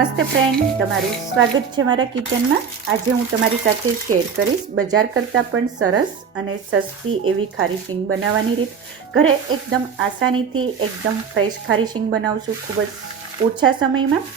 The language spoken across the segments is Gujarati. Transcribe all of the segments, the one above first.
નમસ્તે ફ્રેન્ડ, તમારું સ્વાગત છે મારા કિચનમાં। આજે હું તમારી સાથે શેર કરીશ બજાર કરતાં પણ સરસ અને સસ્તી એવી ખારી શીંગ બનાવવાની રીત। ઘરે એકદમ આસાનીથી એકદમ ફ્રેશ ખારી શીંગ બનાવશું ખૂબ જ ઓછા સમયમાં।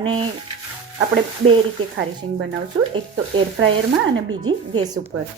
અને આપણે બે રીતે ખારી શીંગ બનાવશું, એક તો એર ફ્રાયરમાં અને બીજી ગેસ ઉપર।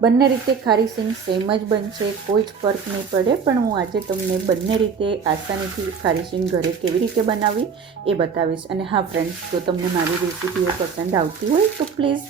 બંને રીતે ખારી શીંગ સેમ જ બનશે, કોઈ જ ફર્ક નહીં પડે, પણ હું આજે તમને બંને રીતે આસાનીથી ખારી શીંગ ઘરે કેવી રીતે બનાવવી એ બતાવીશ। અને હા ફ્રેન્ડ્સ, જો તમને મારી રેસીપીઓ પસંદ આવતી હોય તો પ્લીઝ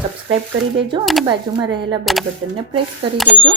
સબસ્ક્રાઈબ કરી દેજો અને બાજુમાં રહેલા બેલ બટનને પ્રેસ કરી દેજો,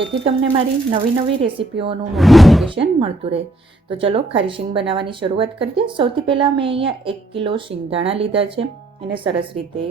જેથી તમને મારી નવી રેસીપીઓનું નોટિફિકેશન મળતું રહે। તો ચલો ખારી શીંગ બનાવવાની શરૂઆત કરીએ। સૌથી પહેલાં મેં અહીંયા 1 કિલો શિંગદાણા લીધા છે, એને સરસ રીતે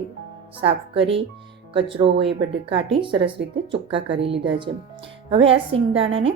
સાફ કરી કચરો હોય એ બધું કાઢી સરસ રીતે ચોખ્ખા કરી લીધા છે। હવે આ શિંગદાણાને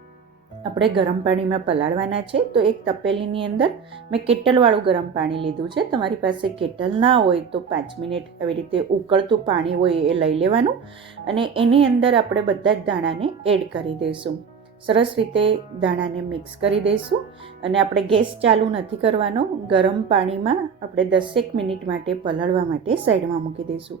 આપણે ગરમ પાણીમાં પલાળવાના છે। તો એક તપેલીની અંદર મેં કેટલવાળું ગરમ પાણી લીધું છે। તમારી પાસે કેટલ ના હોય તો 5 મિનિટ આવી રીતે ઉકળતું પાણી હોય એ લઈ લેવાનું અને એની અંદર આપણે બધા જ દાણાને એડ કરી દઈશું। સરસ રીતે દાણાને મિક્સ કરી દઈશું અને આપણે ગેસ ચાલુ નથી કરવાનો, ગરમ પાણીમાં આપણે 10 મિનિટ માટે પલાળવા માટે સાઈડમાં મૂકી દઈશું।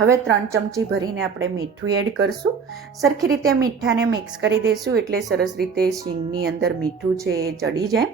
હવે 3 ચમચી ભરીને આપણે મીઠું એડ કરશું। સરખી રીતે મીઠાને મિક્સ કરી દઈશું એટલે સરસ રીતે શીંગની અંદર મીઠું છે એ ચડી જાય।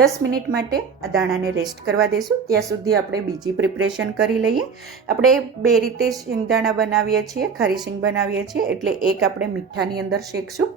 10 મિનિટ માટે આ દાણાને રેસ્ટ કરવા દઈશું, ત્યાં સુધી આપણે બીજી પ્રિપરેશન કરી લઈએ। આપણે બે રીતે શિંગદાણા બનાવીએ છીએ, ખારી શીંગ બનાવીએ છીએ, એટલે એક આપણે મીઠાની અંદર શેકશું।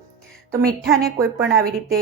તો મીઠાને કોઈ પણ આવી રીતે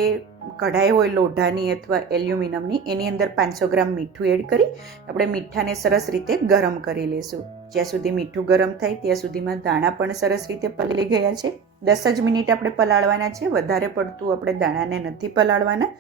કઢાઈ હોય લોઢાની અથવા એલ્યુમિનિયમની, એની અંદર 500 ગ્રામ મીઠું એડ કરી આપણે મીઠાને સરસ રીતે ગરમ કરી લઈશું। જ્યાં સુધી મીઠું ગરમ થાય ત્યાં સુધીમાં દાણા પણ સરસ રીતે પલળી ગયા છે। 10 જ મિનિટ આપણે પલાળવાના છે, વધારે પડતું આપણે દાણાને નથી પલાળવાના।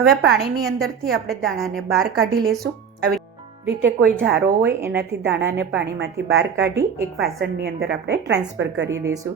હવે પાણીની અંદરથી આપણે દાણાને બહાર કાઢી લઈશું। આવી રીતે કોઈ જારો હોય એનાથી દાણાને પાણીમાંથી બહાર કાઢી એક વાસણની અંદર આપણે ટ્રાન્સફર કરી દઈશું।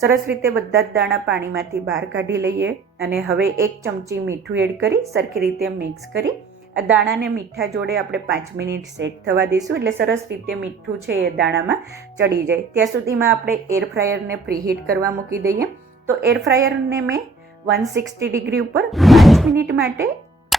સરસ રીતે બધા જ દાણા પાણીમાંથી બહાર કાઢી લઈએ અને હવે 1 ચમચી મીઠું એડ કરી સરખી રીતે મિક્સ કરી આ દાણાને મીઠા જોડે આપણે 5 મિનિટ સેટ થવા દઈશું, એટલે સરસ રીતે મીઠું છે એ દાણામાં ચડી જાય। ત્યાં સુધીમાં આપણે એર ફ્રાયરને પ્રીહીટ કરવા મૂકી દઈએ। તો એર ફ્રાયરને મેં 160 ડિગ્રી ઉપર 5 મિનિટ માટે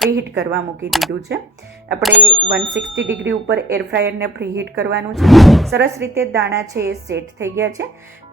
પ્રીહીટ કરવા મૂકી દીધું છે। આપણે 160 ડિગ્રી ઉપર એર ફ્રાયરને પ્રીહીટ કરવાનું છે। સરસ રીતે દાણા છે એ સેટ થઈ ગયા છે,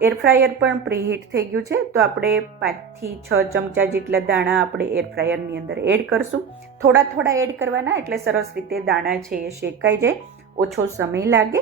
એર ફ્રાયર પણ પ્રીહીટ થઈ ગયું છે। તો આપણે 5 થી 6 ચમચા જેટલા દાણા આપણે એર ફ્રાયરની અંદર એડ કરશું। થોડા એડ કરવાના, એટલે સરસ રીતે દાણા છે એ શેકાઈ જાય, ઓછો સમય લાગે।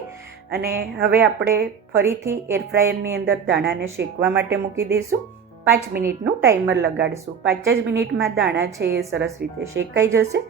અને હવે આપણે ફરીથી એર ફ્રાયરની અંદર દાણાને શેકવા માટે મૂકી દઈશું। 5 મિનિટનું ટાઈમર લગાડીશું। 5 જ મિનિટમાં દાણા છે એ સરસ રીતે શેકાઈ જશે।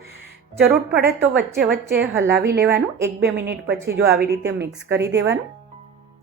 જરૂર પડે તો વચ્ચે વચ્ચે હલાવી લેવાનું, 1-2 મિનિટ પછી જો આવી રીતે મિક્સ કરી દેવાનું,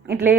એટલે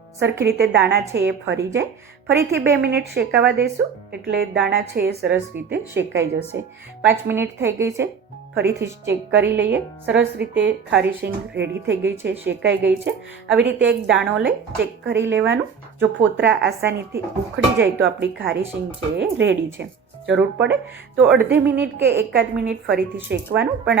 સરખી રીતે દાણા છે એ ફરી જાય। ફરીથી 2 મિનિટ શેકાવા દઈશું એટલે દાણા છે એ સરસ રીતે શેકાઈ જશે। 5 મિનિટ થઈ ગઈ છે, ફરીથી ચેક કરી લઈએ। સરસ રીતે ખારી શીંગ રેડી થઈ ગઈ છે, શેકાઈ ગઈ છે। આવી રીતે એક દાણો લઈ ચેક કરી લેવાનું, જો ફોતરા આસાનીથી ઉખડી જાય તો આપણી ખારી શીંગ છે એ રેડી છે। જરૂર પડે તો અડધી મિનિટ કે 1 મિનિટ ફરીથી શેકવાનું, પણ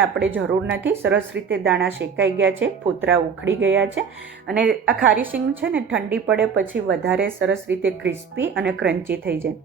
આપણે જરૂર નથી। સરસ રીતે દાણા શેકાઈ ગયા છે, ફોતરા ઉખડી ગયા છે અને આ ખારી શીંગ છે ને ઠંડી પડે પછી વધારે સરસ રીતે ક્રિસ્પી અને ક્રન્ચી થઈ જાય।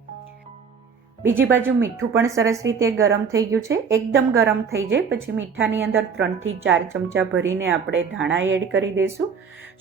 બીજી બાજુ મીઠું પણ સરસ રીતે ગરમ થઈ ગયું છે। એકદમ ગરમ થઈ જાય પછી મીઠાની અંદર 3 થી 4 ચમચા ભરીને આપણે દાણા એડ કરી દઈશું।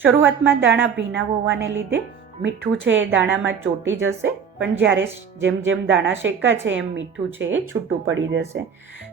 શરૂઆતમાં દાણા ભીના હોવાને લીધે મીઠું છે એ દાણામાં ચોંટી જશે, પણ જ્યારે જેમ જેમ દાણા શેકાશે એમ મીઠું છે એ છૂટું પડી જશે।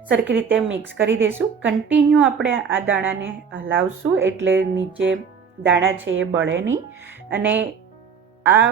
સરખી રીતે મિક્સ કરી દઈશું। કન્ટિન્યુ આપણે આ દાણાને હલાવશું એટલે નીચે દાણા છે એ બળે નહીં। અને આ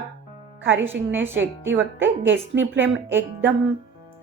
ખારી શીંગને શેકતી વખતે ગેસની ફ્લેમ એકદમ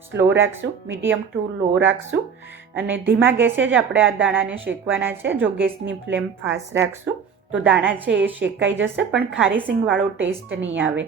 સ્લો રાખશું, મીડિયમ ટુ લો રાખશું અને ધીમા ગેસે જ આપણે આ દાણાને શેકવાના છે। જો ગેસની ફ્લેમ ફાસ્ટ રાખશું તો દાણા છે એ શેકાઈ જશે, પણ ખારી શીંગવાળો ટેસ્ટ નહીં આવે।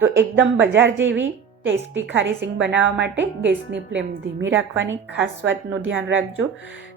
તો એકદમ બજાર જેવી ટેસ્ટી ખારી શીંગ બનાવવા માટે ગેસની ફ્લેમ ધીમી રાખવાની ખાસ વાતનું ધ્યાન રાખજો।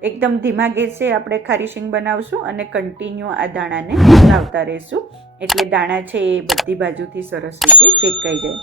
એકદમ ધીમા ગેસે આપણે ખારી શીંગ બનાવશું અને કન્ટિન્યુ આ દાણાને હલાવતા રહીશું, એટલે દાણા છે એ બધી બાજુથી સરસ રીતે શેકાઈ જાય।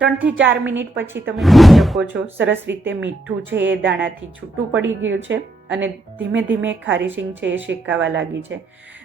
3 થી 4 મિનિટ પછી તમે જોઈ શકો છો સરસ રીતે મીઠું છે એ દાણાથી છૂટું પડી ગયું છે અને ધીમે ધીમે ખારી શીંગ છે એ શેકાવા લાગી છે।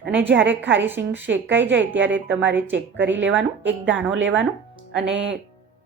અને જ્યારે ખારી શીંગ શેકાઈ જાય ત્યારે તમારે ચેક કરી લેવાનું, એક દાણો લેવાનો અને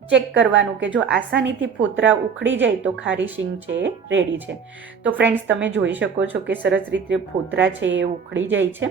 ચેક કરવાનું કે જો આસાનીથી ફોતરા ઉખડી જાય તો ખારી શીંગ છે એ રેડી છે. તો ફ્રેન્ડ્સ, તમે જોઈ શકો છો કે સરસ રીતે ફોતરા છે એ ઉખડી જાય છે,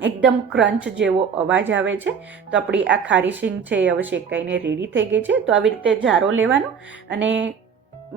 એકદમ ક્રંચ જેવો અવાજ આવે છે. તો આપણી આ ખારી શીંગ છે એ હવે શેકાઈને રેડી થઈ ગઈ છે. તો આવી રીતે જારો લેવાનો અને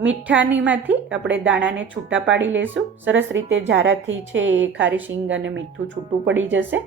મીઠાનીમાંથી આપણે દાણાને છૂટા પાડી લઈશું. સરસ રીતે જારાથી છે એ ખારી શીંગ અને મીઠું છૂટું પડી જશે.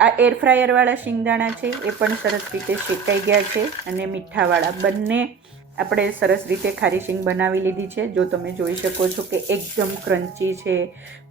આ એર ફ્રાયરવાળા શીંગદાણા છે એ પણ સરસ રીતે શેકાઈ ગયા છે અને મીઠાવાળા બંને આપણે સરસ રીતે ખારી શીંગ બનાવી લીધી છે. જો તમે જોઈ શકો છો કે એકદમ ક્રન્ચી છે,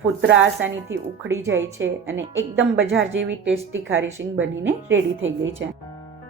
ફોતરા આસાનીથી ઉખડી જાય છે અને એકદમ બજાર જેવી ટેસ્ટી ખારી શીંગ બનીને રેડી થઈ ગઈ છે.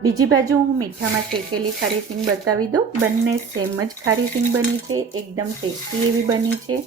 બીજી બાજુ હું મીઠામાં શેકેલી ખારી શીંગ બતાવી દઉં. બંને સેમ જ ખારી શીંગ બની છે, એકદમ ટેસ્ટી એવી બની છે.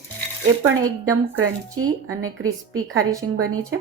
એ પણ એકદમ ક્રન્ચી અને ક્રિસ્પી ખારી શીંગ બની છે.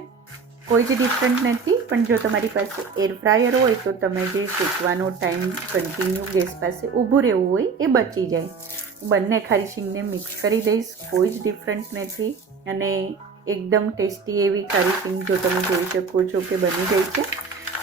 કોઈ જ ડિફરન્ટ નથી. પણ જો તમારી પાસે એર ફ્રાયર હોય તો તમે જે શેકવાનો ટાઈમ કન્ટિન્યુ ગેસ પાસે ઊભું રહેવું હોય એ બચી જાય. બંને ખારી શીંગને મિક્સ કરી દઈશ, કોઈ જ ડિફરન્ટ નથી અને એકદમ ટેસ્ટી એવી ખારી શીંગ જો તમે જોઈ શકો છો કે બની ગઈ છે.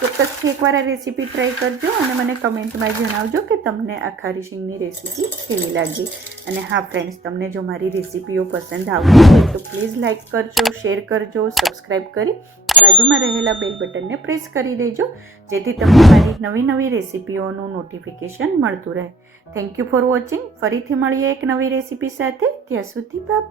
ચોક્કસથી એકવાર આ રેસીપી ટ્રાય કરજો અને મને કમેન્ટમાં જણાવજો કે તમને આ ખારી શીંગની રેસીપી કેવી લાગી. અને હા ફ્રેન્ડ્સ, તમને જો મારી રેસીપીઓ પસંદ આવતી હોય તો પ્લીઝ લાઇક કરજો, શેર કરજો, સબસ્ક્રાઈબ કરી બાજુમાં રહેલા બેલ બટનને પ્રેસ કરી દેજો, જેથી તમને મારી નવી નવી રેસીપીઓનું નોટિફિકેશન મળતું રહે. Thank you for watching. ફરીથી મળીએ એક નવી રેસીપી સાથે. ત્યાં સુધી બાય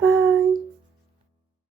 બાય.